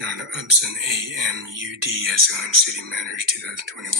John Upson, AMUDSON, City Manager, 2021.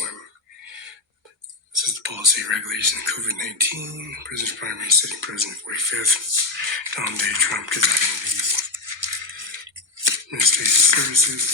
This is the policy regulation of COVID-19. President's primary, sitting president, 45th. Donald J. Trump presiding the Administrative Services.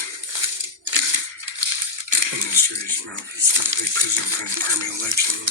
Administration Office, Simply President for the primary election.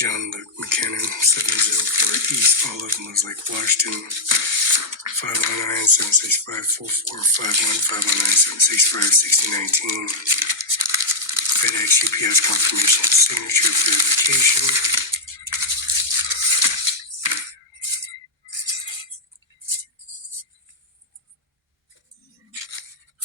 John Luke McKinnon, 704 East Olive, Mills Lake, Washington. 519-765-4451-519-765-6019. FedEx UPS confirmation signature verification.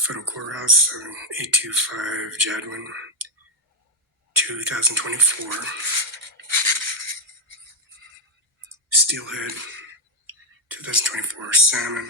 Federal Courthouse, 825 Jadwin, 2024. Steelhead, 2024 Salmon.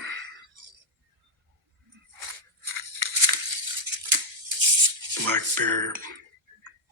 Black Bear,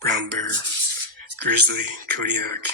Brown Bear, Grizzly, Kodiak,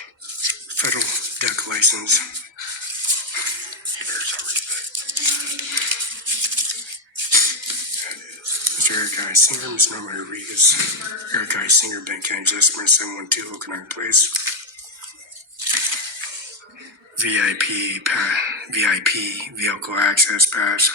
Federal Duck License. Mr. Eric I. Singer, Ms. Norma Rodriguez, Eric I. Singer, Ben County Jesper, 712 Okanagan Place. VIP, Vehicle Access Pass.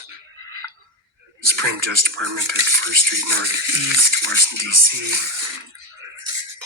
Supreme Justice Department at 1st Street Northeast, Washington, D.C.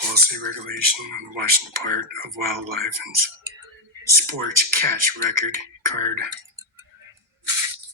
Policy regulation on the Washington Part of Wildlife and Sports Catch Record Card.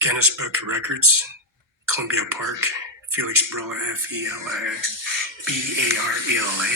Guinness Book of Records, Columbia Park, Felix Barela, Felix Barela.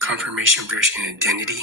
Confirmation of birth and identity.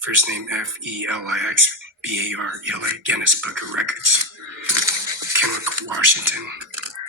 First name Felix Barela, Guinness Book of Records. Kennewick, Washington.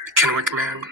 The Kennewick Man.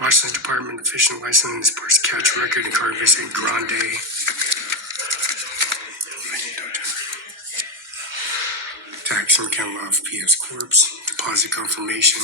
Washington Department of Fish and License and Sports Catch Record and Card Visit Grande. Tax and account law of PS Corps. Deposit confirmation.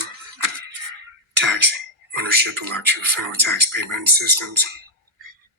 Tax ownership electric federal tax payment systems.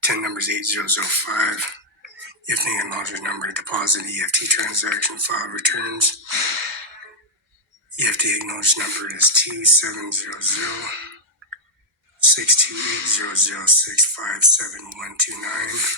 10 numbers 8005. EFT acknowledgement number to deposit EFT transaction file returns. EFT acknowledged number is 2700-628-00657129.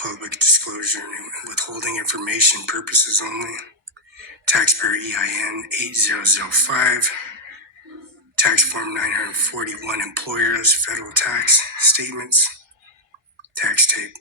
Public disclosure and withholding information purposes only. Taxpayer EIN 8005. Tax form 941 employers, federal tax statements. Tax tape,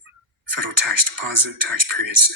federal tax deposit, tax periods.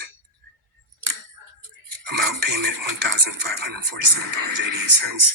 Amount payment $1,547.88.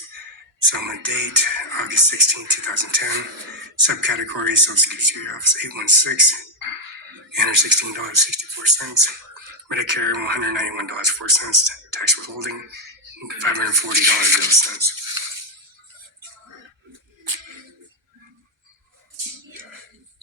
Settlement date August 16, 2010. Subcategory Social Security Office 816. $816.64. Medicare $191.04. Tax withholding $540.00.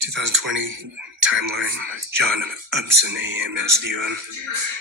2020 timeline. John Upson, AMSDON.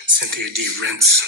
Cynthia D. Rents.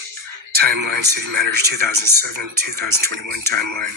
Timeline. City Manager 2007-2021 timeline.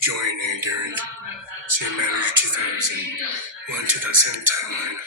Join and during City Manager 2001-2007 timeline.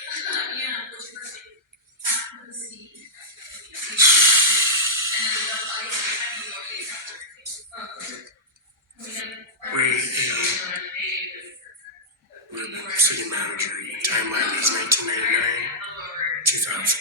City Manager timeline is 1999-2000.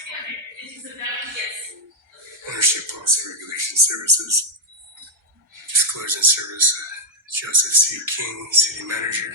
Ownership Policy Regulation Services. Disclosure Service, Joseph C. King, City Manager.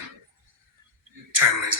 Timeline is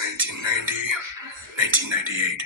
1990-1998.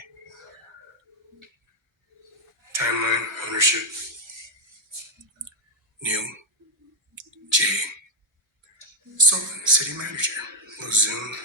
Timeline, ownership, Neil J. Sullivan, City Manager. We'll zoom.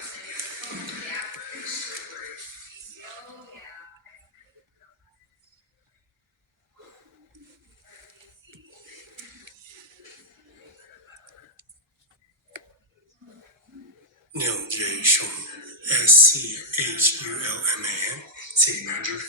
Neil J. Schulman, SCHULMAN, City Manager.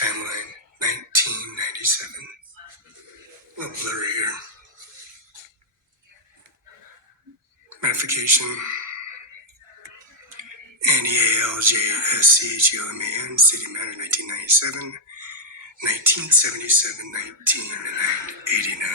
Timeline 1997. A little blurry here. Modification. NEALJSCHLMAN, City Manager 1997, 1977, 1989,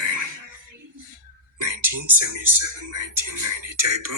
1977, 1990 typo.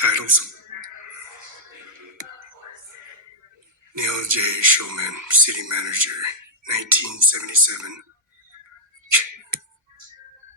Titles: Neil J. Schulman, City Manager 1977.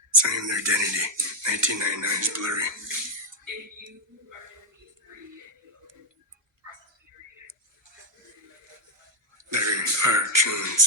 It's not even their identity. 1999 is blurry. Larry R. Jones.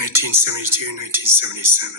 1972, 1977.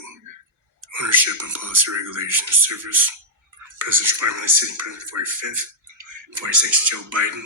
Ownership and policy regulation service. President's primarily sitting President 45th, 46th Joe Biden.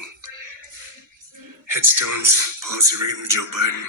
Headstones, policy regulation Joe Biden.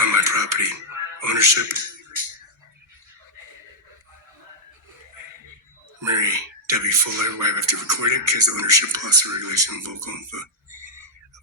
On my property. Ownership. Mary W. Fuller. Why I have to record it? Because ownership, policy regulation, vocal of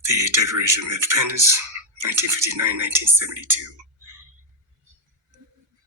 the Declaration of Independence, 1959, 1972.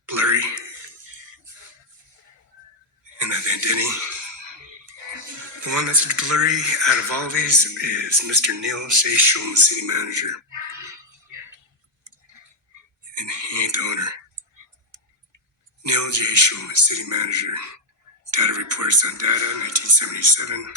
Blurry. And that identity. The one that's blurry out of all of these is Mr. Neil J. Schulman, City Manager. And he ain't the owner. Neil J. Schulman, City Manager. Data reports on data, 1977,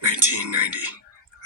1990.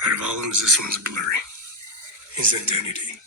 Out of all of them, this one's blurry. His identity.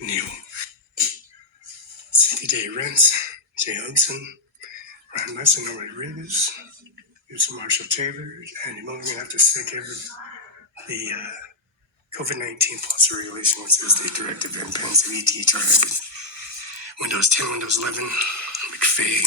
Neil. 60-day rents. Jay Hudson. Ryan Messon, Norman Rodriguez. Use Marshall Taylor. Andy Mulligan. Going to have to stick over the COVID-19 plus regulation. What's this? The directive and pens of ET Windows 10, Windows 11. McFay.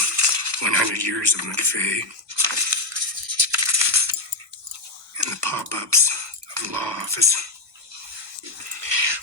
100 years of McFay. And the pop-ups of the law office.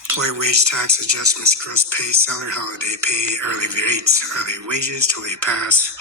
Employee wage tax adjustments, gross pay, salary, holiday pay, early rates, early wages, totally pass.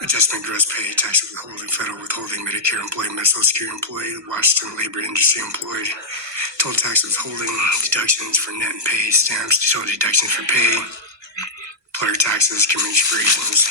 Adjustment, gross pay, tax withholding, federal withholding, Medicare employee, Social Security employee, Washington labor industry employed, total tax withholding, deductions for net pay, stamps, total deductions for pay, employer taxes, commissions,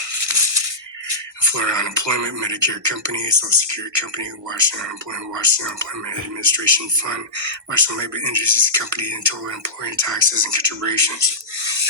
Florida Unemployment, Medicare Company, Social Security Company, Washington Unemployment Administration Fund, Washington Labor Industries Company, and total employee taxes and contributions.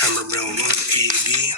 Hammer Bill 1A, B,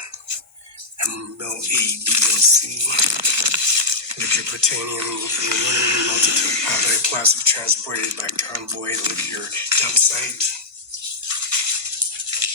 Hammer Bill A, B, and C. Liquor plutonium, aluminum, multiple powder, plastic transported by convoy, liquor dump site.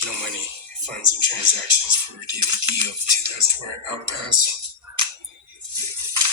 No money, funds, and transactions for DVD of 2020 outpass.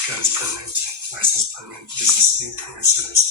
Guns permit, license permit, business new permit service.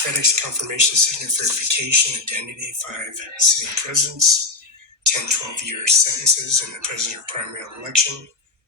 FedEx confirmation signature verification, identity, 5 sitting presidents, 10, 12-year sentences in the president or primary election,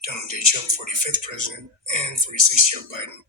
Donald J. Trump, 45th president, and 46th Joe Biden.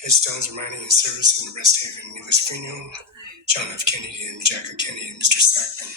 Headstones reminding in service in Rest Haven, Nicholas Funeral, John F. Kennedy and Jack F. Kennedy and Mr. Sackman,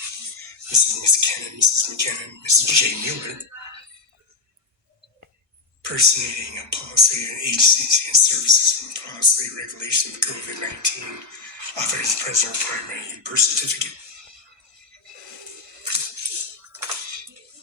Mrs. McKinnon, Mrs. McKinnon, Mrs. J. Mueller, personating a policy and agency and services and policy regulation of COVID-19, authorized president or primary birth certificate.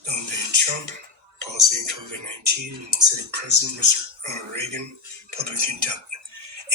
Donald J. Trump, policy on COVID-19, sitting president, Mr. Reagan, Republican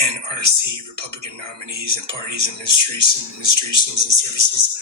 NRC, Republican nominees and parties, administrations and services.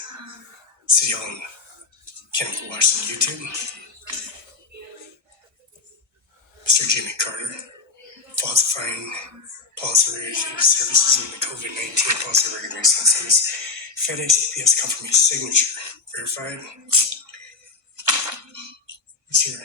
City Hall, Chemical Washington, YouTube. Mr. Jimmy Carter, falsifying policy regulation services in the COVID-19 policy regulation service. FedEx UPS confirmation signature verified. Mr.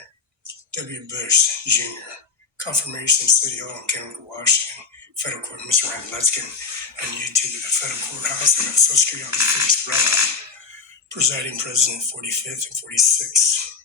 W. Bush Jr. confirmation City Hall, Chemical Washington, Federal Court. Mr. Ryan Lutzkin on YouTube at the Federal Courthouse and at Social Security Office. Felix Barela, presiding president, 45th and 46th.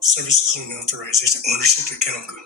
Services and authorization, ownership to Chemical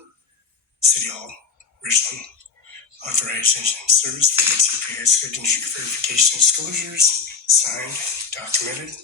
City Hall, Richland. Authorization service for CPS signature verification disclosures, signed, documented.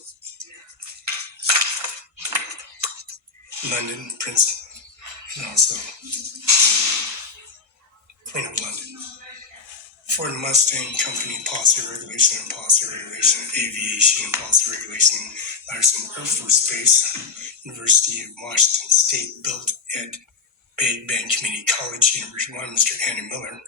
London, Prince, and also Queen of London. Ford Mustang Company Policy Regulation and Policy Regulation, Aviation and Policy Regulation, Larson Air Force Base, University of Washington State, built at Big Bend Community College, University of Mr. Andy Miller.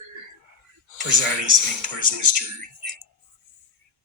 Presiding sitting board is Mr.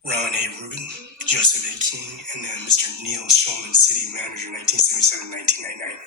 Ron A. Rubin, Joseph A. King, and then Mr. Neil Schulman, City Manager, 1977-1999.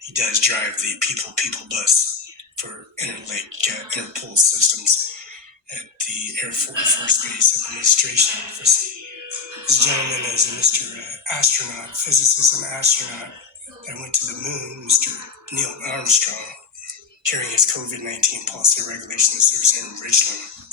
He does drive the People bus for Interpol Systems at the Air Force Base Administration Office. This gentleman is a Mr. Astronaut, physicist and astronaut that went to the moon, Mr. Neil Armstrong, carrying his COVID-19 policy regulation service in Richland.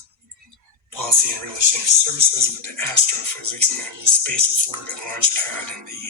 Policy and Regulation Services with the astrophysics and then the space of Florida launch pad and the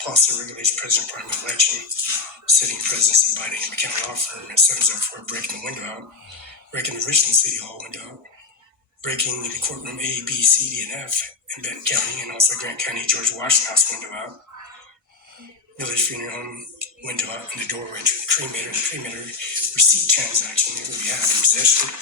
policy regulation president primary election, sitting presidents inviting a mechanical law firm and settings up for breaking the window out, breaking the Richland City Hall window out, breaking the courtroom A, B, C, D, and F in Benton County and also Grant County George Washington House window out, Village Funeral Home window out in the doorway to the cremator receipt transaction that we have in possession.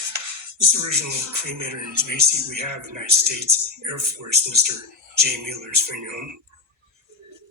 This original cremator and receipt we have in the United States Air Force, Mr. J. Mueller's funeral home,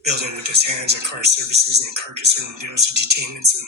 building with his hands and car services and carcass and deals of detainments and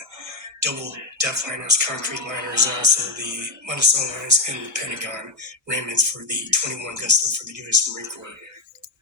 double depth liners, concrete liners, also the monocell lines and the Pentagon raiments for the 21 Gusto for the U.S. Marine Corps.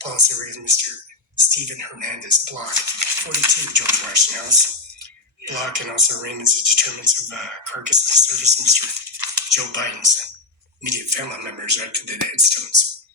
Policy raised Mr. Stephen Hernandez, Block 42, George Washington House. Block and also raiments and determinants of carcass and service, Mr. Joe Biden's immediate family members are to the headstones.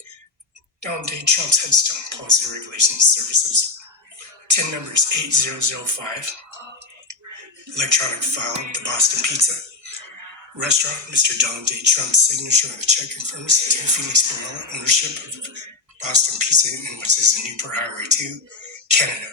Donald J. Trump's headstone, policy regulations services. 10 numbers 8005. Electronic file of the Boston Pizza Restaurant, Mr. Donald J. Trump's signature on the check confirms to Felix Barela ownership of Boston Pizza and which is the Newport Highway to Canada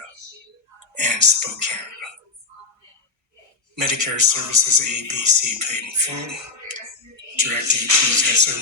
and Spokane. Medicare services ABC paid in full. Direct EP, Mr.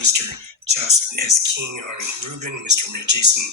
Justin S. King, Arnold Rubin, Mr. Jason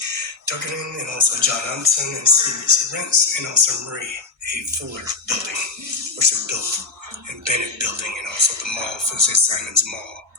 Duckerman, and also John Upson and CBC Rents, and also Murray A. Fuller Building, which is built, and Bennett Building, and also the mall, Simon's Mall.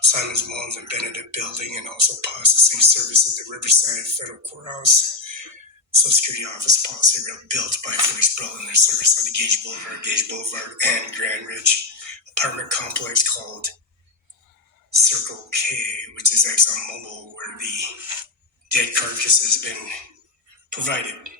Simon's Mall and Bennett Building, and also processing service at the Riverside Federal Courthouse, Social Security Office Policy Rail built by Felix Brill and their service on the Gage Boulevard, and Grand Ridge apartment complex called Circle K, which is ExxonMobil, where the dead carcass has been provided.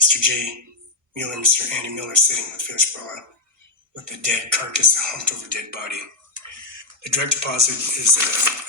Mr. J. Mueller, Mr. Andy Miller sitting with Felix Barela with the dead carcass humped over dead body. The direct deposit is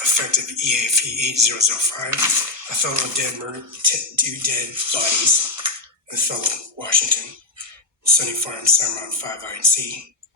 effective EAFE 8005. Othello two dead bodies. Othello, Washington. Sunny Farm, CIMARON5INC.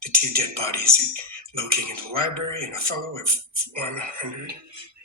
The two dead bodies located in the library in Othello at 100,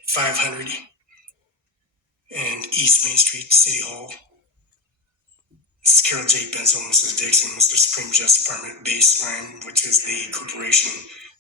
500, and East Main Street, City Hall. This is Carol J. Benzel, Mrs. Dixon, Mr. Supreme Justice Department Baseline, which is the Corporation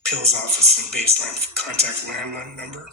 Pills Office and Baseline contact landline number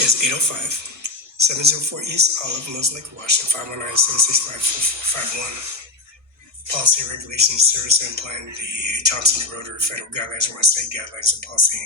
is 805-704 East Olive Mills Lake, Washington, 519-765-4451. Policy Regulation Service and Plan, the Thompson Rotary Federal Guidelines and West State Guidelines and Policy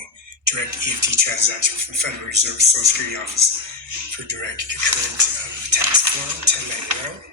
Direct EFT Transaction for the Federal Reserve Social Security Office for direct concurrent tax form 1099.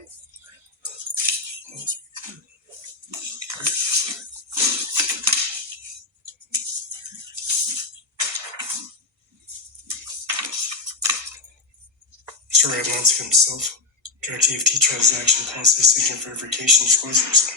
Mr. Ray Lunsky himself, direct EFT transaction policy seeking verification disclosures.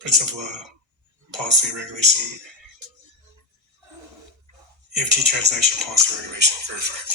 Principal policy regulation, EFT transaction policy regulation verified.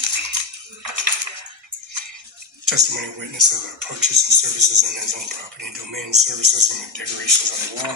Testimony of witnesses of purchase and services in his own property and domain services and decorations on the wall.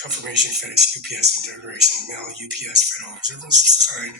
Confirmation FedEx UPS and decoration mail UPS Federal Observance signed.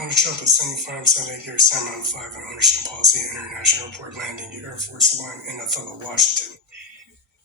Donald Trump at 75 Sunday year CIMARON5 on ownership policy International Airport Landing Air Force One in Othello, Washington.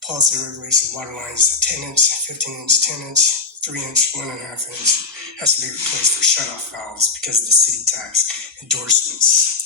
Policy regulation water lines 10 inch, 15 inch, 10 inch, 3 inch, 1.5 inch, has to be replaced for shut-off valves because of the city tax endorsements.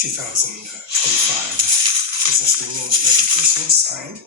2025 business renewals notification signed.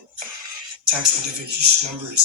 Tax identification number is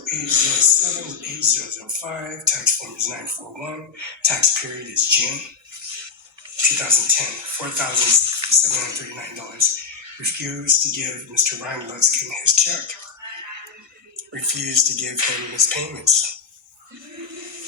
208078005. Tax form is 941. Tax period is June 2010. $4,739. Refused to give Mr. Ryan Lutzkin his check. Refused to give him his payments.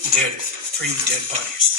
Three dead bodies.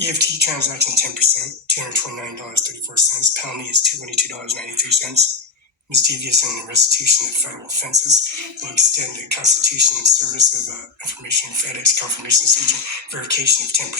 EFT transaction 10%, $229.34. Penalty is $222.93. Misdevious and restitution of federal offenses will extend the Constitution and service of information FedEx confirmation agent verification of 10%.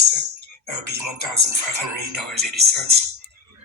That would be $1,508.80.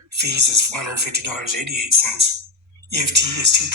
Fees is $150.88. EFT is 2%,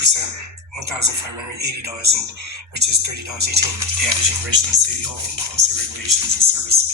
$1,580, which is $30.18. Damaging original city hall and policy regulations and service.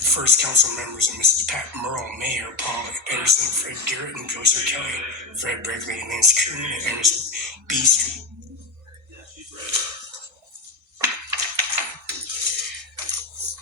The first council members are Mrs. Pat Merle, Mayor Paul Anderson, Fred Garrett, and Joseph Kelly, Fred Bregley, and Lance Coon at Anderson B Street.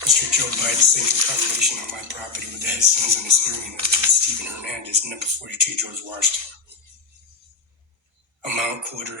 Mr. Joe Biden seeking condemnation on my property with the headstones on his hearing of Stephen Hernandez, number 42, George Washington. Amount quarter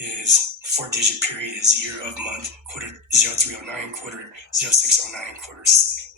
is 4-digit period is year of month, quarter 0309, quarter 0609, quarter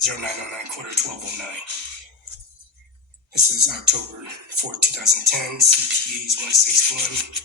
0909, quarter 1209. This is October 4th, 2010. CPA is 161.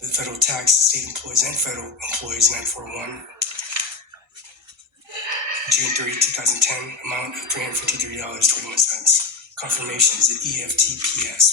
The federal tax, state employees and federal employees 941. June 30, 2010, amount of $353.21. Confirmation is at EFTPS.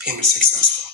Payment successful.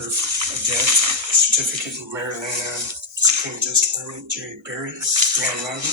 Proof of debt, certificate in Maryland, Supreme Adjustment, Jerry Berry, Grand Robbie.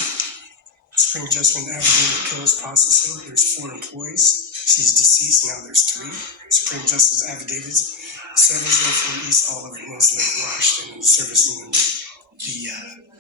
Supreme Adjustment affidavit appeals processing, there's 4 employees. She's deceased, now there's 3. Supreme Justice affidavits, 704 East Oliver Hills, Lake Washington, and servicing the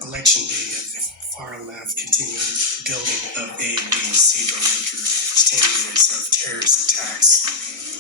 election day of the far left continuing building of A, B, C, Acre, 10 years of terrorist attacks,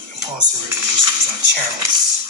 and policy regulations on channels.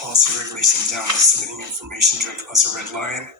Policy regulations down on submitting information direct deposit Red Lion,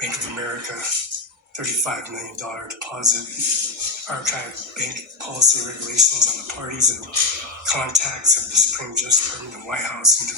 Bank of America, $35 million deposit, archive bank policy regulations on the parties and contacts of the Supreme Justice Department, the White House, and the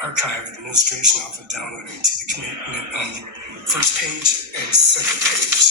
archive administration often downloaded to the commitment on the first page and second page.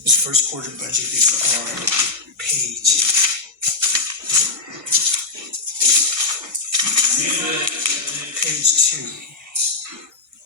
This first quarter budget is on page 2.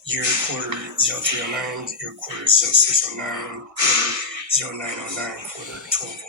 Year quarter 0309, year quarter 0609, quarter 0909, quarter 1209.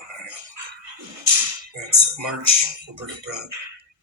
That's March, Roberta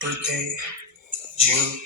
birthday, June,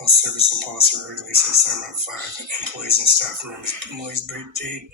all service and policy regulations, CIMARON5, employees and staff members, employees birthday.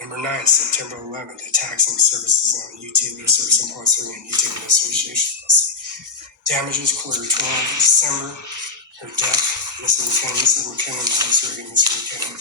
Number 9, September 11th, the taxing services on utility service and policy and utility associations. Damages, quarter 12, December, her death, Mrs. McKinnon, policy rating, Mr. McKinnon.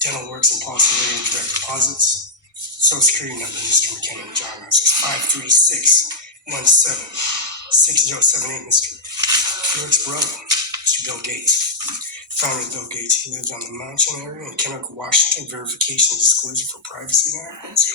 Dental works and policy rating, direct deposits. Social Security number, Mr. McKinnon, John Masters, 536176078, Mr. Felix Barela, Mr. Bill Gates. Founder Bill Gates, he lives on the Mountain area in Chemical, Washington. Verification disclosure for privacy matters.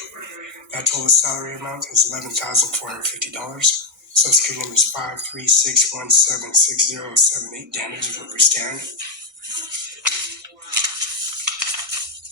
That total salary amount is $11,450. Social Security number is 536176078. Damages will withstand.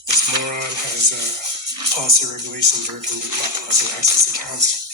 This moron has policy regulation directing my policy access accounts.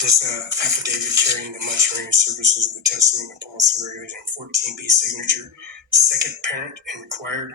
This affidavit carrying the monitoring services of the testing and the policy regulation 14B signature, second parent and required.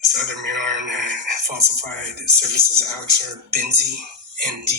This other moron falsified services Alex R. Benzie, MD,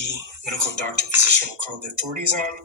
medical doctor, physician will call the authorities on.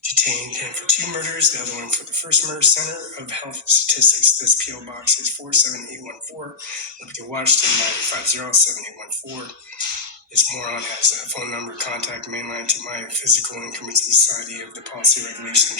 Detained him for 2 murders, the other one for the first murder. Center of Health Statistics. This PO box is 47814, Liberty, Washington, 9507814. This moron has a phone number, contact mainline to my physical increment society of the policy regulation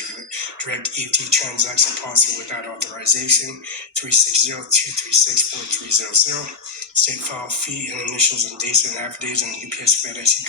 direct EFT transaction policy without authorization 360-236-4300. State file fee and initials and dates and affidavits on UPS FedEx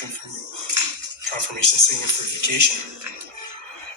confirmation signature verification.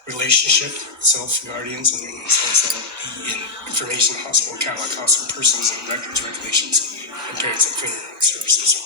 Relationship, self, guardians, and then also in information, hospital, catalog, hospital persons, and records, regulations, and parents and funeral services.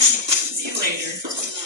See you later.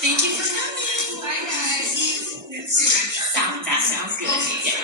Thank you for coming. Bye, guys. That sounds good. Yeah.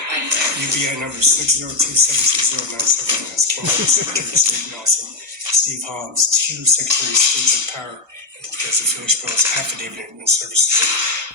UBI number 602-760-97 has King Secretary of State and also Steve Hobbs, two Secretary of States of Power, and because of Felix Bell's affidavit and services of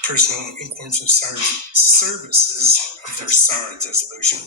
personal inquiries of services of their SAR resolution,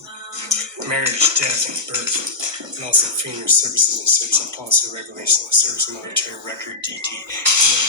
marriage, death, and birth, and also funeral services and service and policy regulation of service and military record DD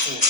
04.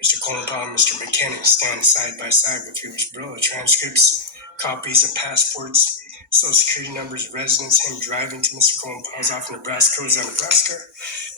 Mr. Colin Powell and Mr. Mechanic stand side by side with Felix Barela. Transcripts, copies of passports, social security numbers, residence, him driving to Mr. Colin Powell's office in Nebraska, Kozar, Nebraska.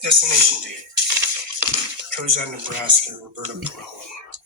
Destination date. Kozar, Nebraska, Roberta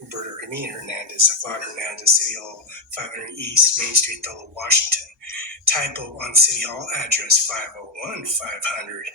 Hernandez, Yvonne Hernandez, City Hall, 500 East Main Street, Othello, Washington. Typo on City Hall address 501-500.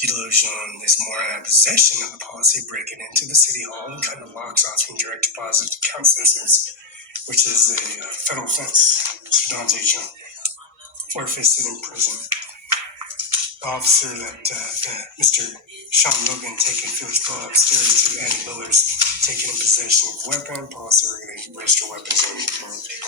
Delusion on this moron in possession of the policy, breaking into the City Hall and cutting the locks off from direct deposit to account systems, which is a federal offense. Mr. Don J. Trump, 4-5 sit in prison. The officer that Mr. Sean Logan taking Felix Bell upstairs to Andy Miller's taking in possession of weapon, policy regulating registered weapons and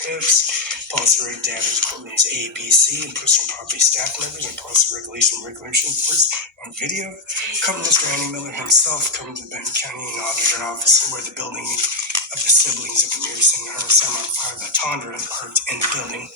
hips, policy rate damage courtrooms A, B, C, and personal property staff members, and policy regulation reports on video. Come Mr. Andy Miller himself, come to the Benton County and Auditor Office where the building of the siblings of the Mary St. CIMARON5INC, the Tundra, parked in the building.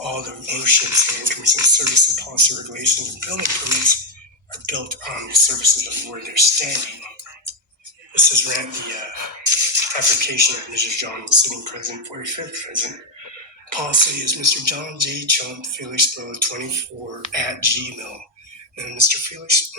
All the ownerships and increments of service and policy regulations and building permits are built on the services of where they're standing. This is the application of Mr. John, sitting president, 45th president. Policy is Mr. John J. Trump, Felix Barela 24 at Gmail. And Mr. Felix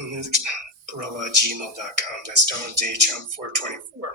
Barela at gmail.com. That's John J. Trump 424.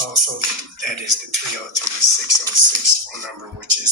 Also, that is the 303-606 phone number, which is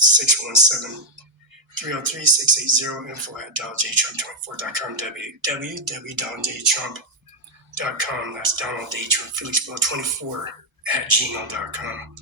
617-303-680, info@DonaldJTrump24.com, www.donaldjtrump.com. That's Donald J. Trump, Felix Barela 24 at gmail.com.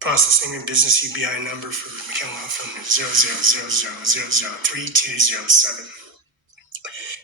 Processing and business UBI number for McKenna Law Firm is 0000003207.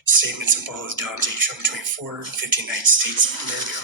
Statements of all is Donald J. Trump 24, 59 States of America.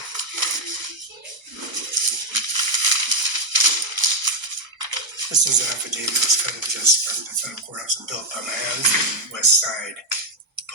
This is an affidavit that's federal justice from the federal courthouse and built by my hands in the West Side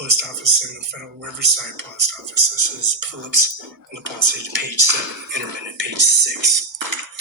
Post Office and the Federal Riverside Post Office. This is Phillips and the policy to page 7, intermittent page 6.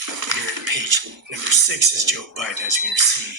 Here at page number 6 is Joe Biden, as you can see.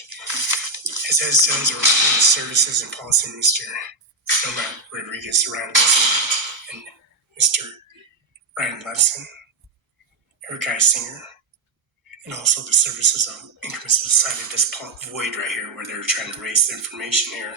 His headstones are the services and policy minister Nomad Rodriguez Randall and Mr. Ryan Ledson, Eric I. Singer, and also the services of increment society, this void right here where they're trying to erase the information here.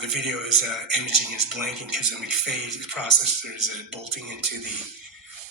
The video is imaging is blanking because of McFay's process. There's a bolting into the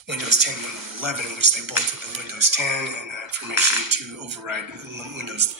Windows 10 and Windows 11, in which they bolted the Windows 10 and information to override Windows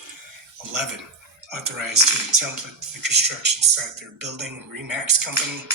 11. Authorized to the template, the construction site they're building, Remax Company,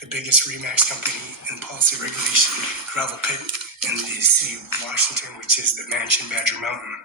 the biggest Remax company in policy regulation, gravel pit in the city of Washington, which is the mansion Badger Mountain.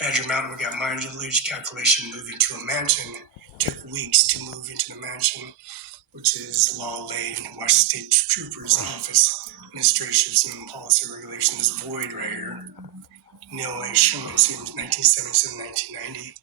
Badger Mountain, we got mileage calculation moving to a mansion. Took weeks to move into the mansion, which is Law Lane, Washington State Troopers Office, Administrations and Policy Regulation. This void right here. Neil A. Schuman, since 1977-1990.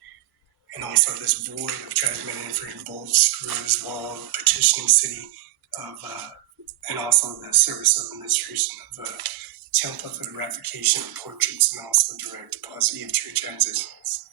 And also this void of transmitting information, bolts, screws, wall, petitioning city of, and also the service of administration of template for the ratification of portraits and also direct deposit of true transitions.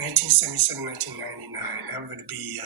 1977-1999, that would be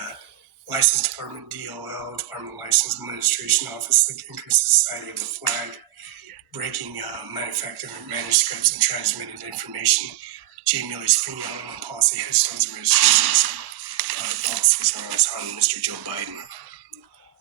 License Department, DLL, Department of License Administration Office, the Increment Society of the Flag, breaking manufacturing manuscripts and transmitted information J. Miller's funeral home policy, headstones, and registrations. Policies on Mr. Joe Biden.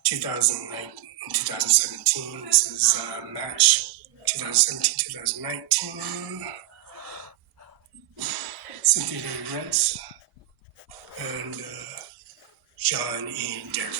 2009 and 2017. This is match 2017-2019. Cynthia Day Rents and John E. Darrell.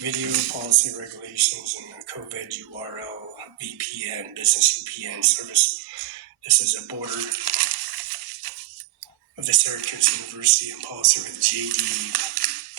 Video policy regulations and the COVID URL VPN business VPN service. This is a border of the Syracuse University and policy with JD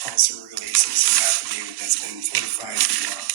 policy regulations and affidavit that's been fortified with law.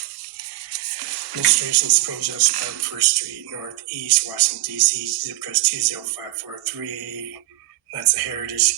Administration, Spring Justice Park, 1st Street, Northeast, Washington, D.C., zip code 20543. That's the Heritage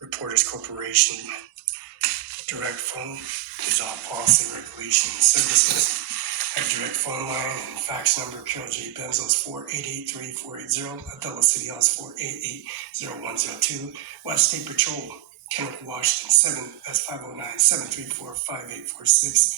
Reporters Corporation. Direct phone is all policy regulation services. Have direct phone line and fax number. Carol J. Benzo is 488-3480. Othello City Hall is 488-0102. West State Patrol, Kenneth Washington, that's 509-734-5846.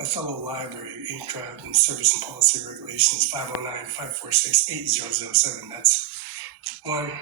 Othello Library, Aircraft and Service and Policy Regulations, 509-546-8007. That's one.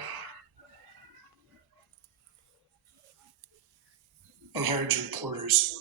And Heritage Reporters.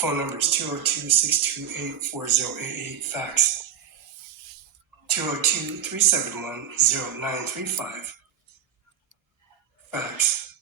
Phone numbers 202-628-4088. Fax 202-371-0935. Fax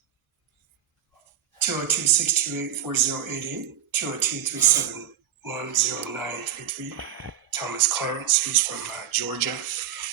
202-628-4088. 202-371-0933. Thomas Clarence, he's from Georgia.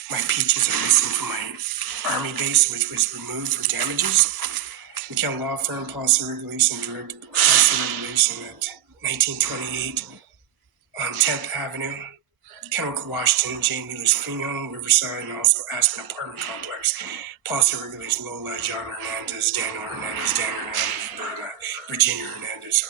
My peaches are missing from my Army base, which was removed for damages. McKenna Law Firm, Policy Regulation, Direct Policy Regulation at 1928 on 10th Avenue, Kennewick, Washington, Jane Miller's Funeral, Riverside, and also Aspen Apartment Complex. Policy Regulation, Lola, John Hernandez, Daniel Hernandez, Barela, Virginia Hernandez.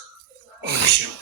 Ownership.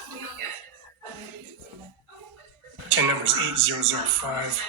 10 numbers 8005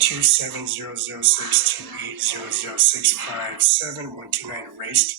27006 2800657 129 erased.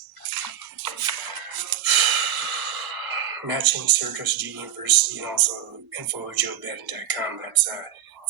Matching Syracuse G University and also info@joebannon.com. That's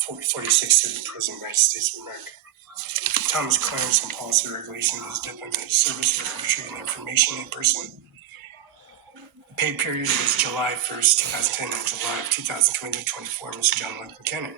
46 City Prison, United States of America. Thomas Clarence on Policy Regulation is diplomatic service for retrieving information in person. The pay period was July 1st, 2010 and July of 2020-24. Mr. John Luke McKinnon.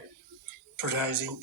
Presiding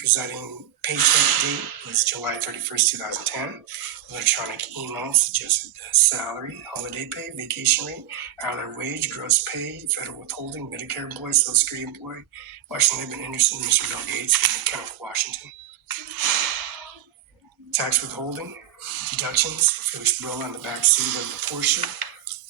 paycheck date was July 31st, 2010. Electronic email suggested salary, holiday pay, vacation rate, hourly wage, gross pay, federal withholding, Medicare employee, Social Security employee, Washington Libby Anderson, Mr. Bill Gates, Kenneth Washington. Tax withholding, deductions, Felix Barela in the back seat of the Porsche.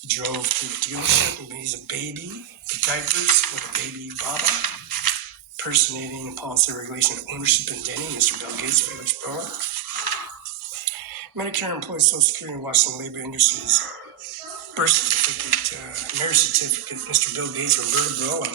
He drove to the dealership and he's a baby, the diapers with a baby Baba. Personating and policy regulation of ownership and denny, Mr. Bill Gates, Felix Barela. Medicare employees, Social Security, and Washington Labor Industries. Birth certificate, marriage certificate, Mr. Bill Gates, Roberta Barela.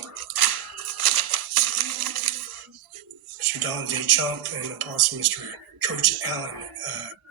Mr. Donald J. Trump, and the policy, Mr. Coach Allen,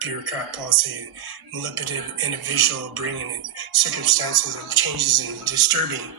bureaucrat policy, manipulative individual bringing in circumstances of changes and disturbing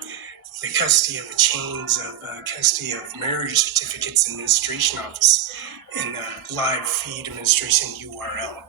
the custody of the chains of custody of marriage certificates administration office in live feed administration URL.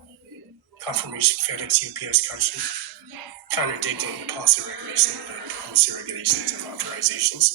Confirmation FedEx UPS country, contradicting the policy regulations and authorizations.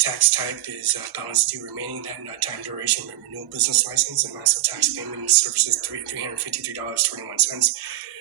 Tax type is balance due remaining that not time duration renewal business license, and also tax payment and services $353.21.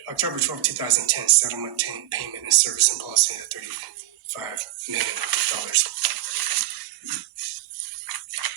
October 12, 2010, settlement payment and service and policy at $35 million.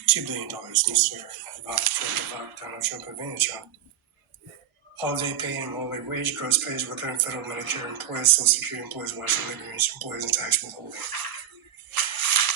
$2 billion, Mr. Ivanka, Donald Trump, Ivanka Trump. Holiday pay and holiday wage, gross pays within federal Medicare employees, Social Security employees, Washington Labor employees, and tax withholding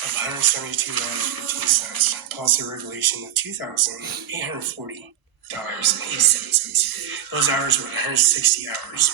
of $172.15. Policy regulation of $2,840.87. Those hours were 160 hours.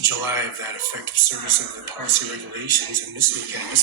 July of that effective service of the policy regulations and miscellaneous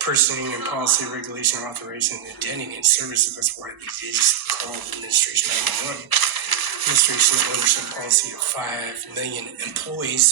personing and policy regulation authorization and denning and services. That's why they did called Administration 911. Administration of ownership policy of 5 million employees.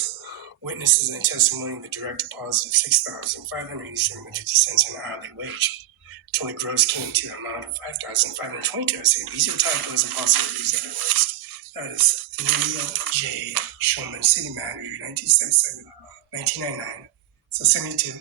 Witnesses and testimony of the direct deposit of $6,587.50 an hourly wage. Totally gross came to an amount of 5,522. I say these are typos and possibilities that are worst. That is Neil J. Shulman, City Manager, 1977, 1999. So 72.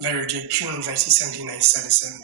Larry J. Kuhn, 1979, 77.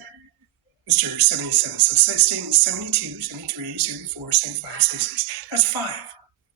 Mr. 77. So statement 72, 73, 74, 75, 76. That's 5.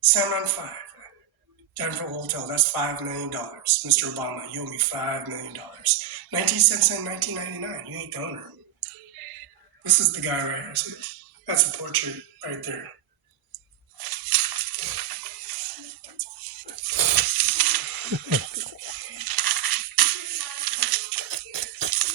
CIMARON 5. Denver Hotel, that's $5 million. Mr. Obama, you owe me $5 million. 1977, 1999. You ain't the owner. This is the guy right here. See? That's a portrait right there.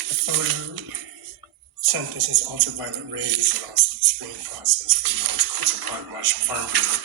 The photo sent this is ultraviolet rays and also the screening process for the Horticulture Product Marshall Farm Bureau.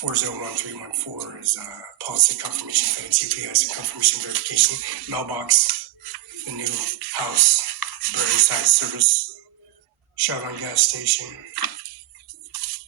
401314 is policy confirmation, FedEx, UPS, and confirmation verification. Mailbox, the new house, Burnside service, Chevron gas station,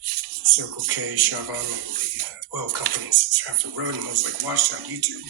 Circle K, Chevron, and the oil companies. After road and those like watched on YouTube.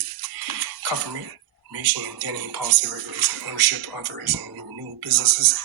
Confirmation, identity, and policy regulation, ownership, authorizing renewal businesses,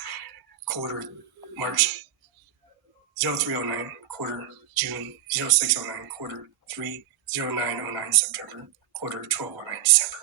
quarter March 0309, quarter June 0609, quarter 3 0909 September, quarter 1209 December.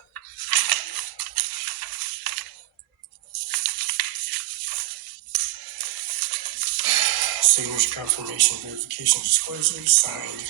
Signature confirmation verification disclosure signed.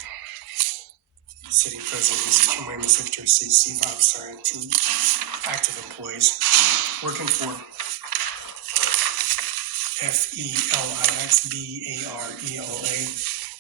City President, Mr. Kim Wayman, Secretary of State, Steve signed 2 active employees working for Felix, Barela,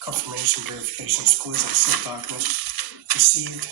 confirmation verification disclosure and sealed document received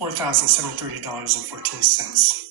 $4,730.14.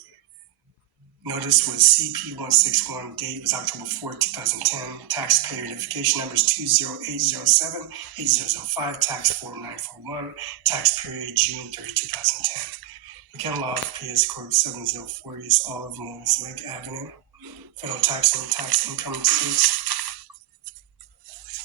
Notice was CP161, date was October 4, 2010. Taxpayer identification numbers 20807, 8005, tax form 941, tax period June 30, 2010. McKenna Law, PS Corp 7040 is Olive Moons Lake Avenue. Federal tax and tax income states.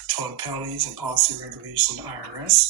Total penalties and policy regulation to IRS.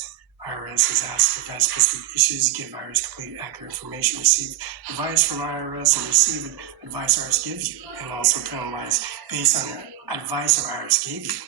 IRS is asked to advance specific issues, give IRS complete accurate information, receive advice from IRS, and receive advice IRS gives you, and also penalize based on the advice of IRS gave you.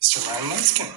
Mr. Ryan Lutzkin.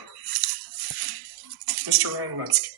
Mr. Ryan Lutzkin.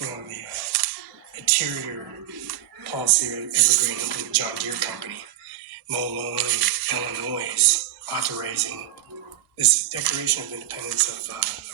The interior policy of Evergreen with the John Deere Company, Molo, Illinois, authorizing this Declaration of Independence of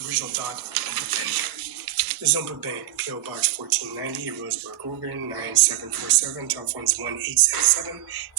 original document. The Zomba Bank, P.O. Box 1490, Roseburg, Oregon, 9747, telephones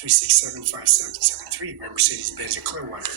1-877-367-5773, Mercedes-Benz in Clearwater.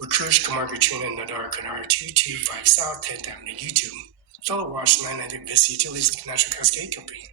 Recruit, Camargo, Trina, Nadar, Kanar, 225 South, 10th Avenue, YouTube. Fellow Wash, 990 Vista Utilities, National Cascade Company.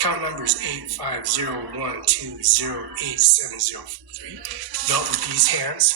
Account numbers 85012087043. Belt with these hands.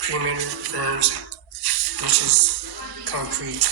Cremator, firms, niches, concrete,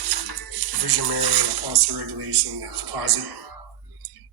division mirror, and policy regulation, deposit.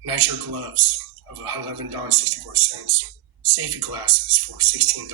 Nitro gloves of $11.64. Safety glasses for $16.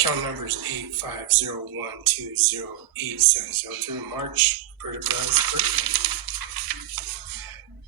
Account numbers 850120870 March, Berta Brothers,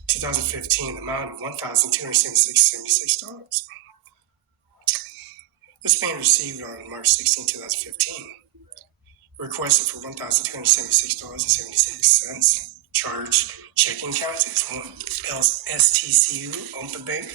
2015, the amount of $1,276.76. This payment received on March 16, 2015. Requested for $1,276.76. Charge checking account is STCU, Ompa Bank.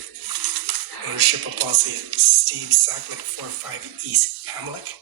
Ownership of policy at Steve Sackman, 45 East Hamlet.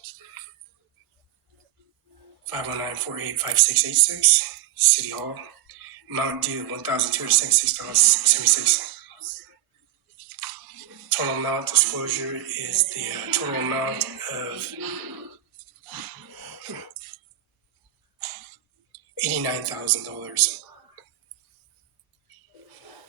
509-485686, City Hall. Amount due $1,276.76. Total amount disclosure is the total amount of $89,000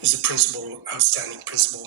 is the principal, outstanding principal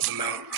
of amount.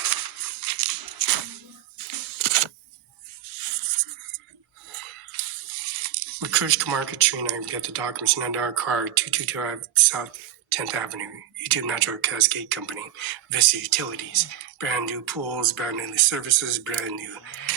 Recruit Camargo, Trina, we got the documents in under our car, 225 South 10th Avenue, YouTube Natural Cascade Company, Vista Utilities, brand new pools, brand new services, brand new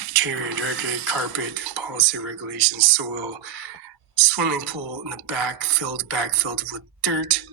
interior decorated carpet, policy regulations, soil, swimming pool in the backfilled with dirt,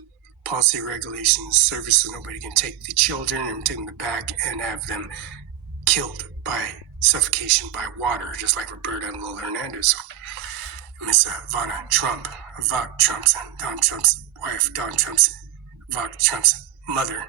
policy regulations, services. Nobody can take the children and take them to the back and have them killed by suffocation by water, just like Roberta and Lola Hernandez. Miss Ivana Trump, Donald Trump's wife, Donald Trump's mother,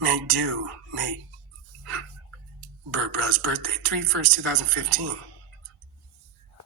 made Barela's birthday, 3/1, 2015.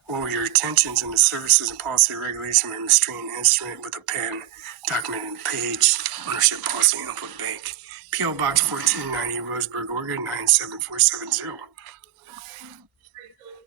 What were your intentions in the services and policy regulation of administering instrument with a pen, documented page, ownership policy, input bank? P.O. Box 1490, Roseburg, Oregon, 97470.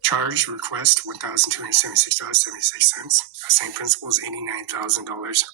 Charge request $1,276.76. Same principal is $89,000.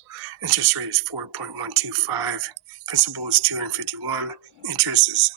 Interest rate is 4.125. Principal is $251. Interest is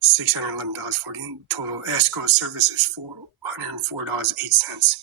$611.40. Total escrow service is $404.08.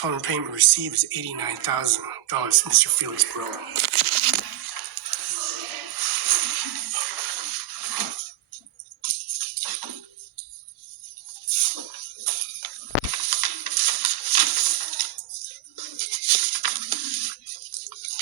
Total payment received is $89,000. Mr. Felix Barela.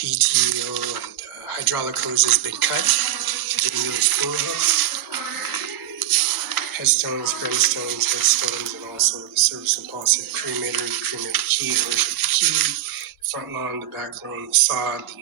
PTO and hydraulic hose has been cut. Getting new spoon headstones, headstones, and also the service and policy of cremator key, ownership of the key, front lawn, the back room, the sod, the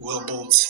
wheel bolts,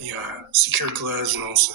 the secure gloves, and also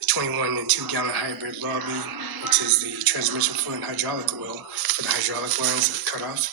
the 21 and 2 gallon hybrid lobby, which is the transmission fluid and hydraulic oil for the hydraulic lines that are cut off.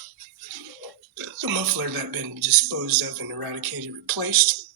The muffler that had been disposed of and eradicated, replaced.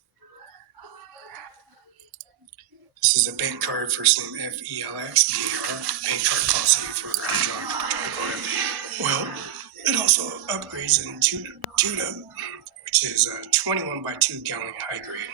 This is a bank card, first name Felix, BAR, bank card policy for hydraulic oil. It also upgrades and tune-up, which is a 21 by 2 gallon high grade.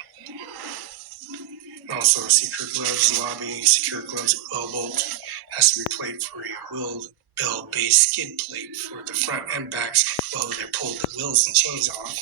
Also, secure gloves, lobby, secure gloves, wheel bolt has to be plate for a wheel bell base skid plate for the front and backs while they're pulled the wheels and chains off.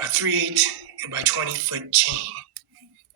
A 3/8 by 20 foot chain.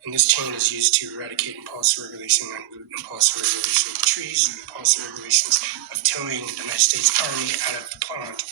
And this chain is used to eradicate policy regulation on root and policy regulation of trees and policy regulations of towing the United States Army out of the pond.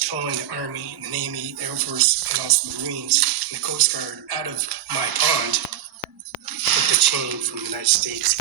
Towing the Army, the Navy, the Air Force, and also the Marines and the Coast Guard out of my pond with the chain from the United States.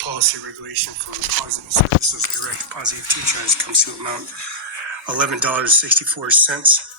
Policy regulation for deposit services, direct deposit of 2 charges comes to amount $11.64.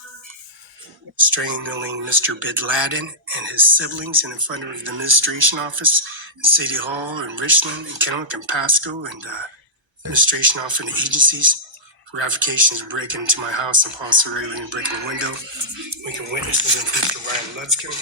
Strangling Mr. Bin Laden and his siblings in front of the administration office in City Hall in Richland and Kennewick and Pasco and administration office and the agencies. Ratifications breaking into my house and policy regulating breaking the window. We can witness this in Mr. Ryan Ludskin.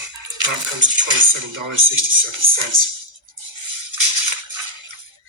Amount comes to $27.67.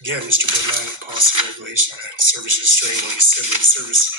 Again, Mr. Bin Laden, policy regulation and services, strangling sibling service.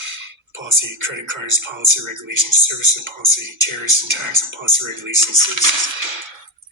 Policy, credit cards, policy regulations, service and policy, terrorist and tax and policy regulations, services,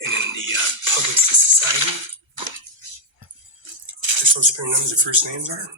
and in the public society. The social security numbers, the first names are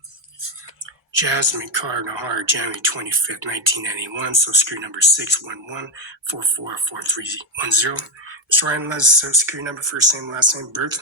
Jasmine Carr Nahar, January 25th, 1991, social security number 611-444310. Mr. Ryan Les, social security number, first name, last name, birth.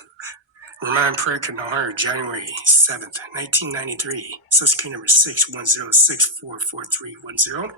Raman Parikh Nahar, January 7th, 1993, social security number 610-644310.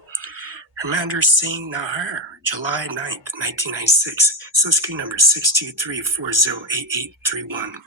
Commander Singh Nahar, July 9th, 1996, social security number 623408831.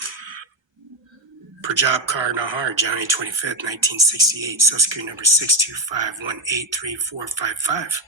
Prajab Kaur Nahar, January 25th, 1968, social security number 625183455.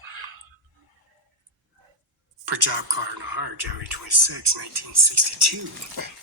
Prajab Kaur Nahar, January 26th, 1962,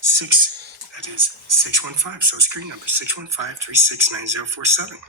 615, social security number 615369047.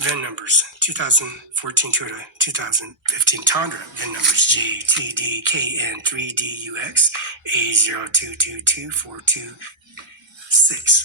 VIN numbers 2014 Toyota 2015 Tundra. VIN numbers JTDKN3DUX A0222426.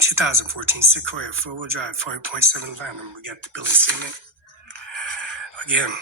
2014 Sequoia 4-wheel drive 40.7 Platinum. We got the billing statement. Again,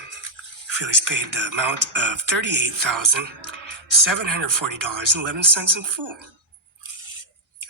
Felix paid the amount of $38,740.11 in full.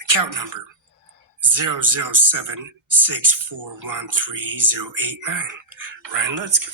Account number 007-6413089. Ryan, let's go.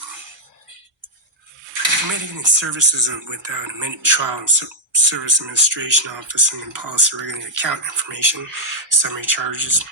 Committing services without a minute trial and Service Administration Office and then policy regulating account information, summary charges.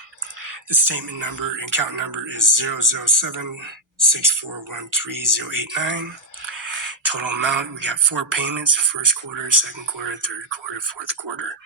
The statement number and account number is 007-6413089. Total amount, we got 4 payments, first quarter, second quarter, third quarter, fourth quarter.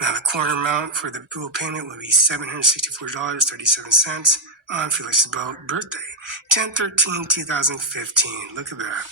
Now the quarter amount for the bill payment will be $764.37 on Felix's birthday, 10/13/2015. Look at that.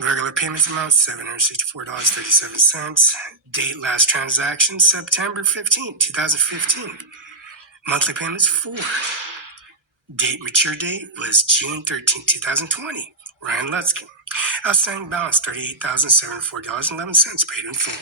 Regular payments amount, $764.37. Date last transaction, September 15, 2015. Monthly payments, 4. Date mature date was June 13, 2020. Ryan Lutzkin. Outstanding balance, $38,704.11, paid in full.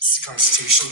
This is the Constitution.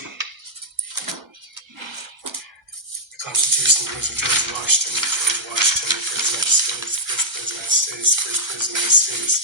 The Constitution of George Washington. George Washington, President of the States, First President of the States, First President of the States,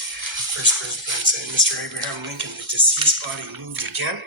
First President of the States, Mr. Abraham Lincoln, the deceased body moved again.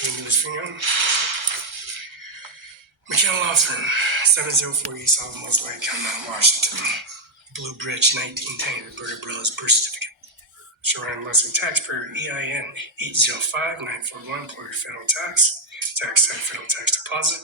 Jamie was freedom. McKenna Law Firm, 704 East Alamos Lake, Washington. Blue Bridge, 1910, Roberta Barela's birth certificate. Sharon Lesson, taxpayer, EIN 805941, Florida federal tax federal tax deposit.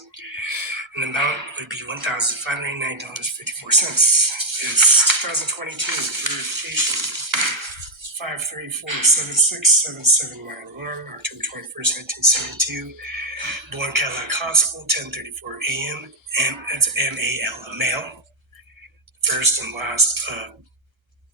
And the amount would be $1,589.54. Is 2022 verification 534-767791, October 21st, 1972. Born Cadillac Hospital, 10:34 a.m. And that's M-A-L, male. First and last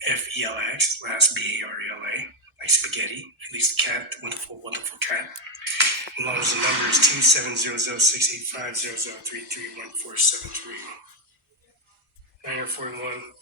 F-E-L-X, last B-A-R-E-L-A, like spaghetti. Felix the cat, the wonderful, wonderful cat. As long as the number is 2700-685-0033-1473. 941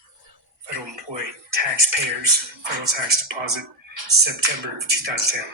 federal employee taxpayers, federal tax deposit, September of 2010.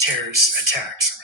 Terrorist attacks,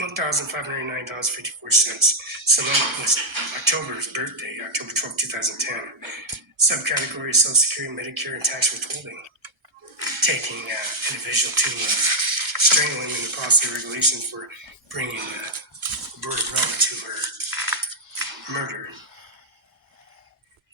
$1,509.54. Someone was October's birthday, October 12, 2010. Subcategory Social Security, Medicare, and tax withholding. Taking individual to strangling in the policy regulations for bringing Roberta Barela to her murder.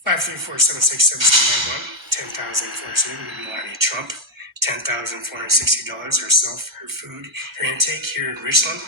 534-767-791, $10,470, Melania Trump, $10,460, herself, her food, her intake here in Richland,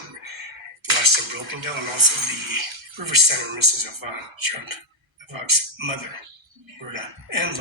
Washington Brokendale, and also the River Center, Mrs. Ivanka Trump, Ivanka's mother, Roberta and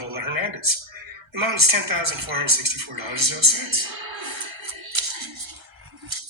Lola Hernandez. The amount is $10,464.00.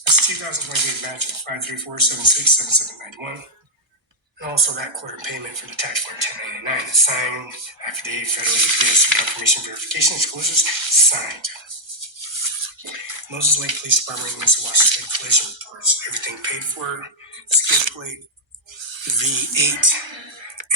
That's 2028 batch of 534-767-791. And also that quarter payment for the tax form 1099, the signed affidavit, federal UPS confirmation verification disclosures, signed. Moses Lake Police Department, Mr. Washington State collision reports, everything paid for. Skid plate V8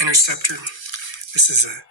Interceptor. This is a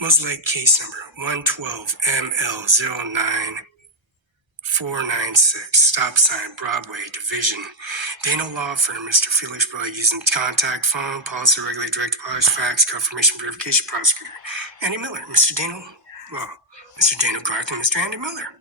Moses Lake case number 112ML09496, stop sign, Broadway, Division. Dano Law Firm, Mr. Felix Barela, using contact phone, policy, regulate, direct deposit, fax, confirmation, verification, prosecutor. Andy Miller, Mr. Dano Clark, and Mr. Andy Miller.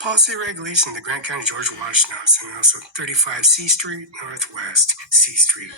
Policy regulation, the Grant County, George Washington, and also 35 C Street, Northwest C Street.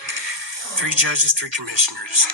3 judges, 3 commissioners.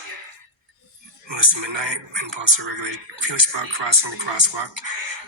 Melissa Midnight and policy regulated Felix Barela crossing the crosswalk.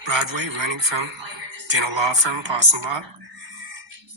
Broadway, running from Dano Law Firm, Boston Law,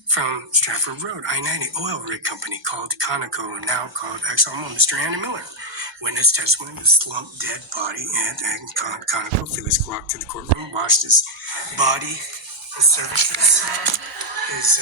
from Stratford Road, I-90 oil rig company called Conoco, now called ExxonMobil, Mr. Andy Miller. Witness testimony, the slumped dead body and Conoco. Felix walked to the courtroom, washed his body, his services, his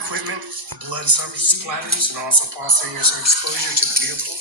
equipment, the blood splatters, and also pulsing exposure to the vehicle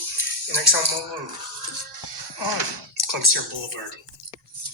in ExxonMobil and on Clemson Boulevard.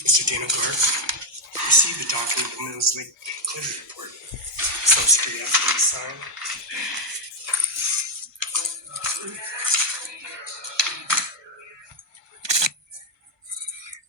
Mr. Dana Clark received the document in Mills Lake Cleary Report. Social Security affidavit signed.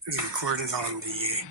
This is recorded on the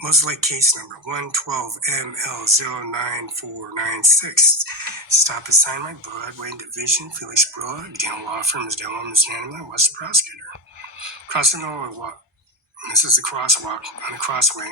Moses Lake case number 112ML09496. Stop is signed by Broadway Division, Felix Barela, Dana Law Firm, Ms. Demo, Mr. Animal, what's the prosecutor? Crossing the walk. This is the crosswalk on the crossway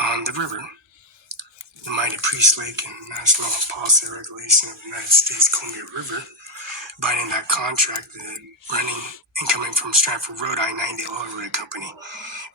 on the river. the Mighty Priest Lake and National Policy Regulation of the United States Columbia River, binding that contract, running and coming from Stratford Road, I-90 Oil Rig Company,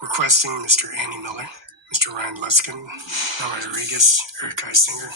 requesting Mr. Andy Miller, Mr. Ryan Luskin, Norma Rodriguez, Eric I. Singer,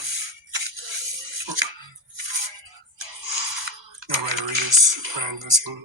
Norma Rodriguez, Ryan Luskin,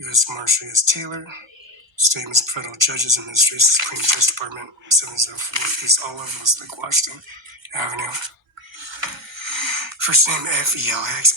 U.S. Marshal S. Taylor, statements of federal judges, administration, Supreme Justice Department, 704 East Olive, West Lake, Washington Avenue. First name Felix,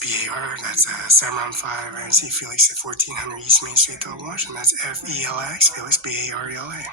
that's CIMARON5INC, Felix at 1400 East Main Street, Washington. That's Felix, Felix, Barela.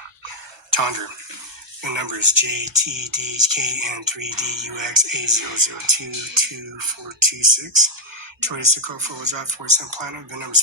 Tundra. The number is JTDKN3DUXA0022426. Toyota Sequoia 4-wheel drive 47 Platinum. The number is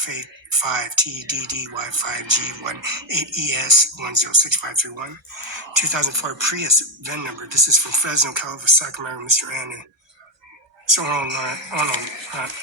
5TDDY5G18ES106531. 2004 Prius VIN number. This is from Fresno, California, Sacramento, Mr. Andy. So Arnold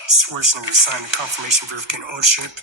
Schwarzenegger signed the confirmation verification ownership,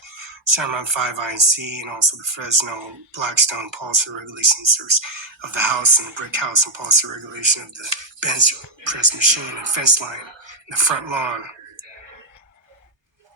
CIMARON5INC, and also the Fresno Blackstone Policy Regulation Service of the house and the brick house and policy regulation of the bench press machine and fence line in the front lawn.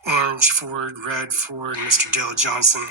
Orange Ford, red Ford, Mr. Dale Johnson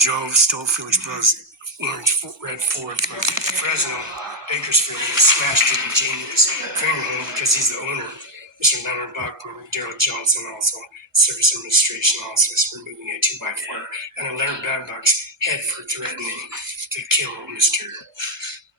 drove, stole Felix Bros' orange red Ford from Fresno, Bakersfield, and smashed it in Jamie's funeral home because he's the owner. Mr. Leonard Bachman, Daryl Johnson, also Service Administration Office, removing a 2x4 and a Leonard Babcock's head for threatening to kill Mr.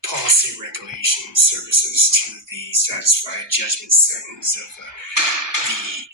Policy Regulation Services to the satisfied judgment sentence of the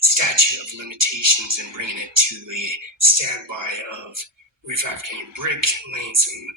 statute of limitations and bringing it to a standby of refabricating brick lanes and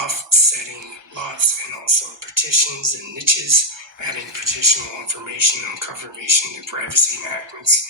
offsetting lots and also petitions and niches, adding petitional information on confirmation and privacy enactments,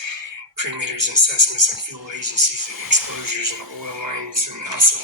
cremators and assessments and fuel agencies and exposures and oil lines and also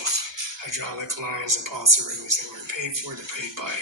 hydraulic lines and policy regulations that were paid for. They're paid by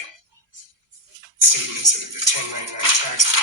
statements of the 1099 tax.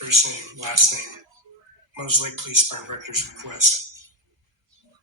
First name, last name. Moses Lake Police Department Records request.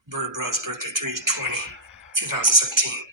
Bird Bros birthday 3/20/2017.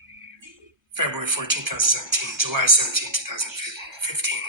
February 14, 2017, July 17, 2015.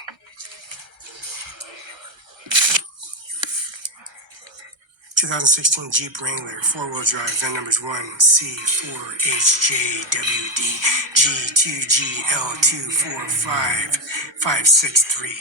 (2016) Jeep Wrangler 4-wheel drive, VIN numbers 1C4HJWDG2GL245563.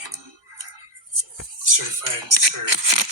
Certified and served.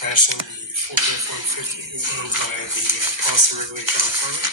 Smashing the Ford F-150 owned by the Policy Regulator California.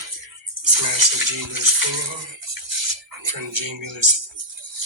Smashed the G. Miller's funeral home in front of J. Miller's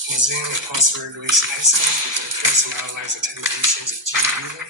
Museum and Policy Regulation High School with the press and allies and technicians of G. Miller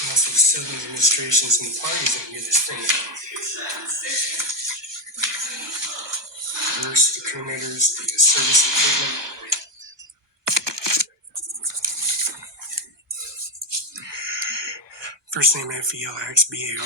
and also the civil administrations and the parties at Miller's funeral home. Nurse, the crewmates, the service equipment. First name FELXBAR.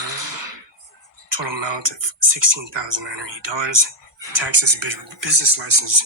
Total amount of $16,908. Taxes and business license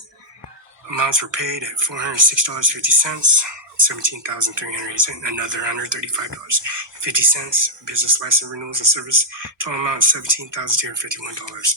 amounts were paid at $406.50. $17,380. Another $135.50. Business license renewals and service. Total amount of $17,251.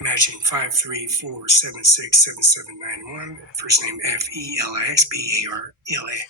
Matching 534767791. First name FELXBARELA.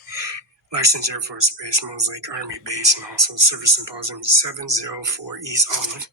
Licensed Air Force Base, Moses Lake Army Base, and also Service Symposium 704 East Olive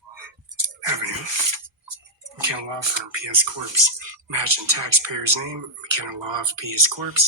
Avenue. McKenna Law Firm, PS Corp. Matching taxpayer's name, McKenna Law PS Corp.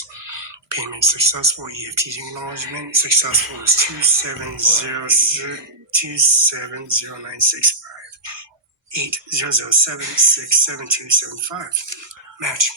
Payment successful, EFT acknowledgement. Successful is 270965 800767275. Match.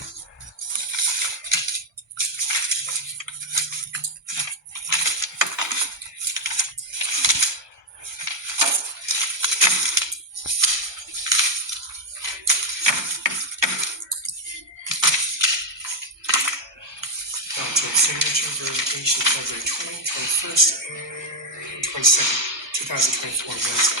confirmation of signature verification February 20, 21st, and 22nd, 2024, Wednesday.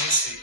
Wednesday.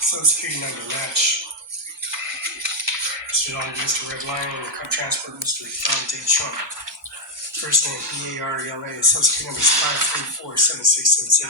Social Security number match. Mr. Long, Mr. Red Lion, and transport Mr. Dante Trump. First name Barela. Social Security number is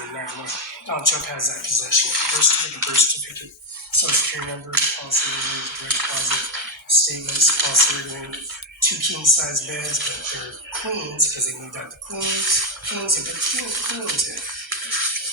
534767791. Donald Trump has that possession. Birth certificate, Social Security number, policy regulated, direct deposit statements, policy regulated. 2 king size beds, but they're queens because they moved out the queens and put queens in.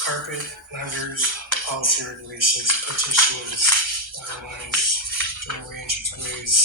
Carpet, lenders, policy regulations, partitions, lines, doorway, entryways,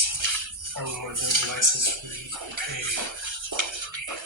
armor, license fee, pay,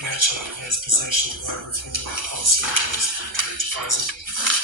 matching as possession, biography, policy regulations, direct deposit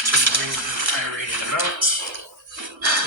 to bring the high-rated amount.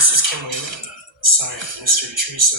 This is Kim Wayne, signed Mr. Teresa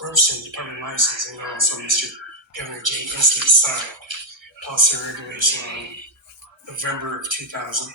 Burson, Department License, and also Mr. Governor J. Inslee signed policy regulation on November of 2000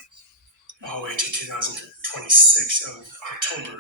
all the way to 2026 of October.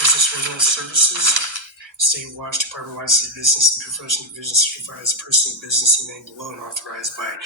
Business renewal services, State Watch Department License Business and Professional Division certified as a person of business and named below and authorized by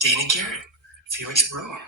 Dana Garrett, Felix Barela.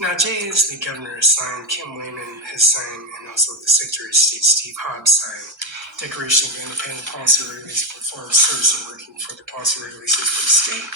Now, Jay Inslee, Governor, has signed, Kim Wayman has signed, and also the Secretary of State, Steve Hobbs, signed Declaration of Independent Policy Regulations Performance Service and working for the policy regulations for the state.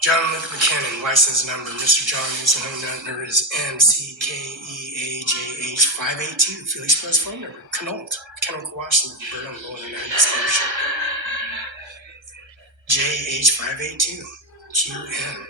John Luke McKinnon, license number, Mr. John Number is MCKEAJH582. Felix Plus phone number, Connaught, Kennewick, Washington, Berlin, Lower United States. JH582, QN.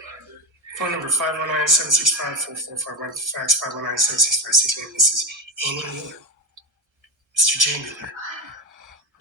Phone number 519-765-4451, fax 519-765-69. This is Amy Mueller, Mr. J. Mueller.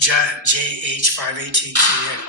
JH582QN,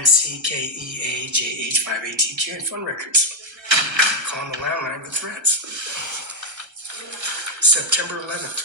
MCKEAJH582QN, phone records. Call on the landline with threats. September 11th,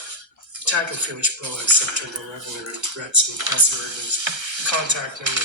attacking Felix Barela on September 11th with threats and policy regulations. Contact number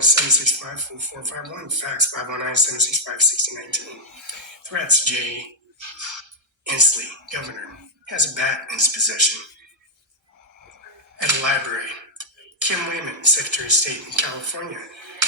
519-765-4451, fax 519-765-6019. Threats, J. Inslee, Governor, has a bat in his possession. At a library, Kim Wayman, Secretary of State in California,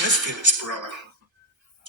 with Felix Barela,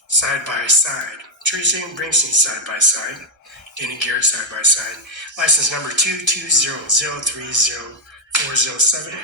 side by side. Teresa Brinkstein, side by side. Dana Garrett, side by side. License number 220030407.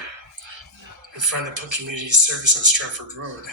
In front of the Polk Community Service on Stratford Road.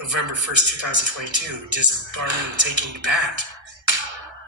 November 1st, 2022, disbarring and taking the bat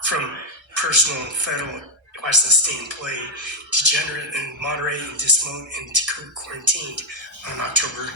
from personal federal Washington State employee, degenerate and moderate and dismount and quarantined on October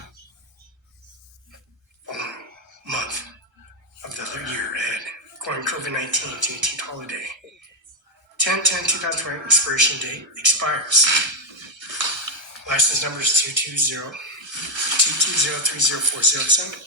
month of the year ahead. COVID-19 to 18th holiday. 10/10/2020 expiration date expires. License number is 220-220-30407.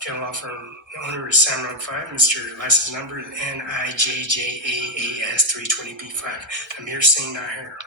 Kennel law firm owner is CIMARON5, Mr. License number NIJJAAS320B5. Amir Singh Nahir.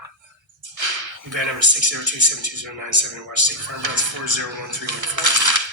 UBAN number 602-72097 Watch State Farm Bills 401314.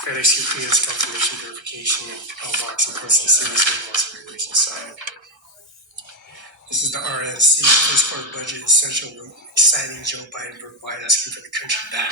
FedEx UPS confirmation verification and mailbox and postal service and also regulation signed. This is the RNC first quarter budget essential exciting Joe Biden worldwide asking for the country back.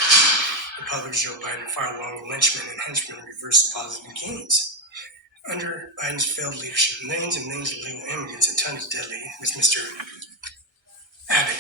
Republican Joe Biden fire along lynchmen and henchmen reverse the positive gains. Under Biden's failed leadership, millions and millions of illegal immigrants and tons deadly with Mr. Abbott.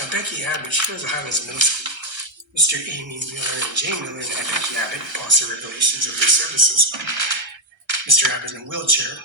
Now, Becky Abbott, she goes to Highlands Middle School. Mr. Amy Mueller and Jay Mueller and Becky Abbott, policy regulations of their services. Mr. Abbott in a wheelchair,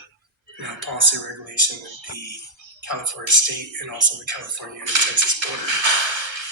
now policy regulation of the California state and also the California and Texas border.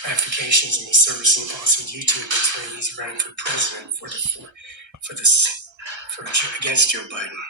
Applications in the service and policy of YouTube where he's running for president against Joe Biden.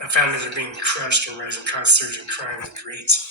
Now, families are being crushed and rising costs, surging crime and rates.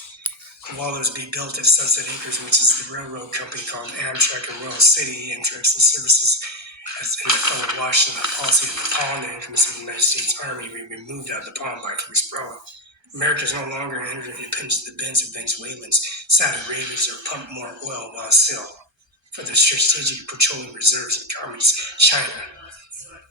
Wallows be built at Sunset Acres, which is the railroad company called Amtrak and Royal City. Amtrak and services as in the fellow Washington policy of the pond and infamous of the United States Army will be moved out of the pond by Felix Barela. America is no longer an independence of the Benz of Venezuelans. Saudi Arabians are pumped more oil while still for the strategic petroleum reserves in communist China.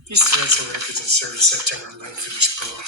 These threats and records in service September 11th, Felix Barela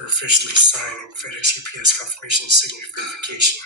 are officially signed FedEx UPS confirmation and signature verification.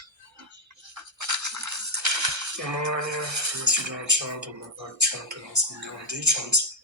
Melania, Mr. Donald Trump, and Ivanka Trump, and also Donald D. Trump's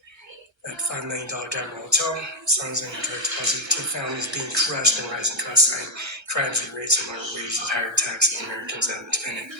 that $5 million Diamond Hotel. Sons and direct deposit. Two families being crushed and rising costs, high crimes and rates, and lower wages, higher taxes. Americans are independent.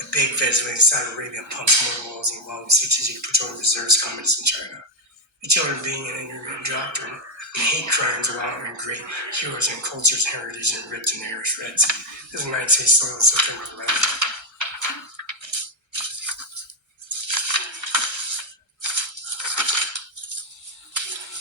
The big Venezuela, Saudi Arabia pumps more walls involving strategic petroleum reserves, communists in China. The children being an ignorant doctrine and hate crimes while in great heroes and cultures, heritage, and ripped and Irish Reds. This is United States soil, September 11th.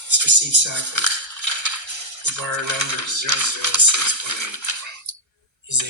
Mr. Steve Sackman, bar number 00618. He's a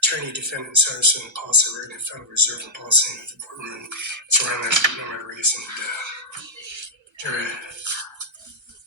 attorney, defendant, citizen, and policy written in Federal Reserve and policy of the courtroom. It's around that number of reason. They're,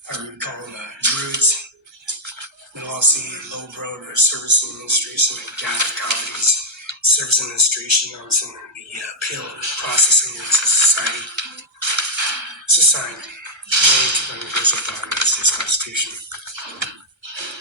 how do we call them, brutes, Milwaukee, Low Road, Service Administration, and Catholic Companies, Service Administration, also the appeal processing of society. It's assigned to the Universal Law of the United States Constitution.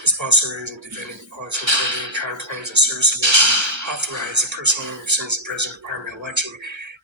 This policy raising defending policy recording counterclaims and service division authorized the personal name of service the president primary election,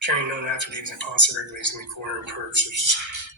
carrying known affidavits and policy regulations in the corner and purposes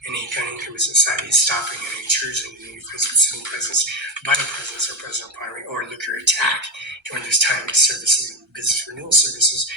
any kind of income in society, stopping any intrusion in any sitting presence, vital presence, or president primary, or liquor attack during this time of services and business renewal services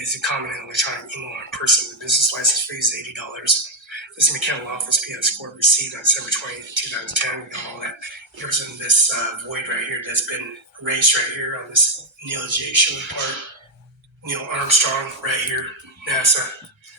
is a common and electronic email in person. The business license fee is $80. This McKenna office PS court received on December 20, 2010. All that gives them this void right here that's been raised right here on this Neil J. Shelley part. Neil Armstrong right here, NASA.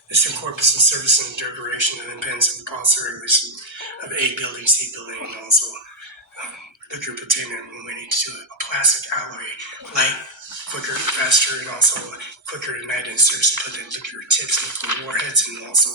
This incorporates the service and duration and independence of the policy regulation of A building, C building, and also liquor pertaining related to a plastic alloy, light, quicker, faster, and also quicker to night and service to put in liquor tips, nuclear warheads, and also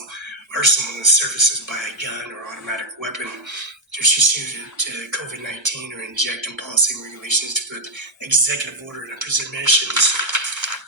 arsenal and services by a gun or automatic weapon to suited to COVID-19 or inject in policy regulations to put executive order and prescriptions,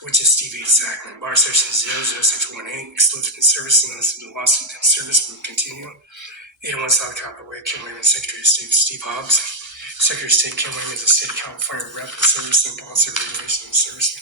which is Steve H. Sackman. Bar section 00618, exclusive service and the lawsuit and service will continue. 801 South Capitol Way, Kim Williams, Secretary of State Steve Hobbs. Secretary of State Kim Williams, the State of California Rep of Service and Policy Regulation and Service.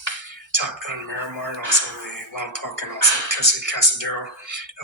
Top Gun Miramar, and also the Lompoc, and also Casadero,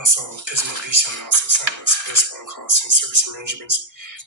also Pismo Beach, and also San Luis Obispo, and Cost and Service Arrangements.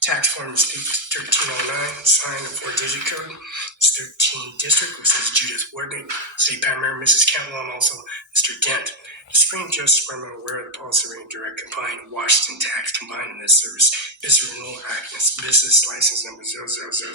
Tax form is 1309, sign of 4-digit code. It's 13 district, which says Judith Wardney, State Primary, Mrs. Cantwell, and also Mr. Dent. The Supreme Justice Department aware of the policy range direct combined Washington tax combined in this service business renewal act and its business license number 00003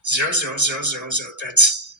00000. That's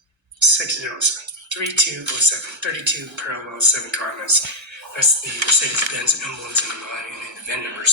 6 zeros. 3207 32 parallel 7 continents. That's the Mercedes-Benz emblems and the Millennium and the VIN numbers.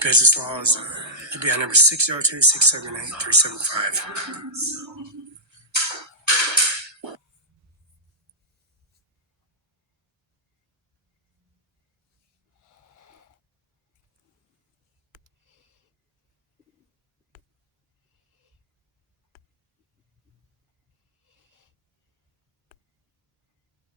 Business laws, UBI number 602-678-375.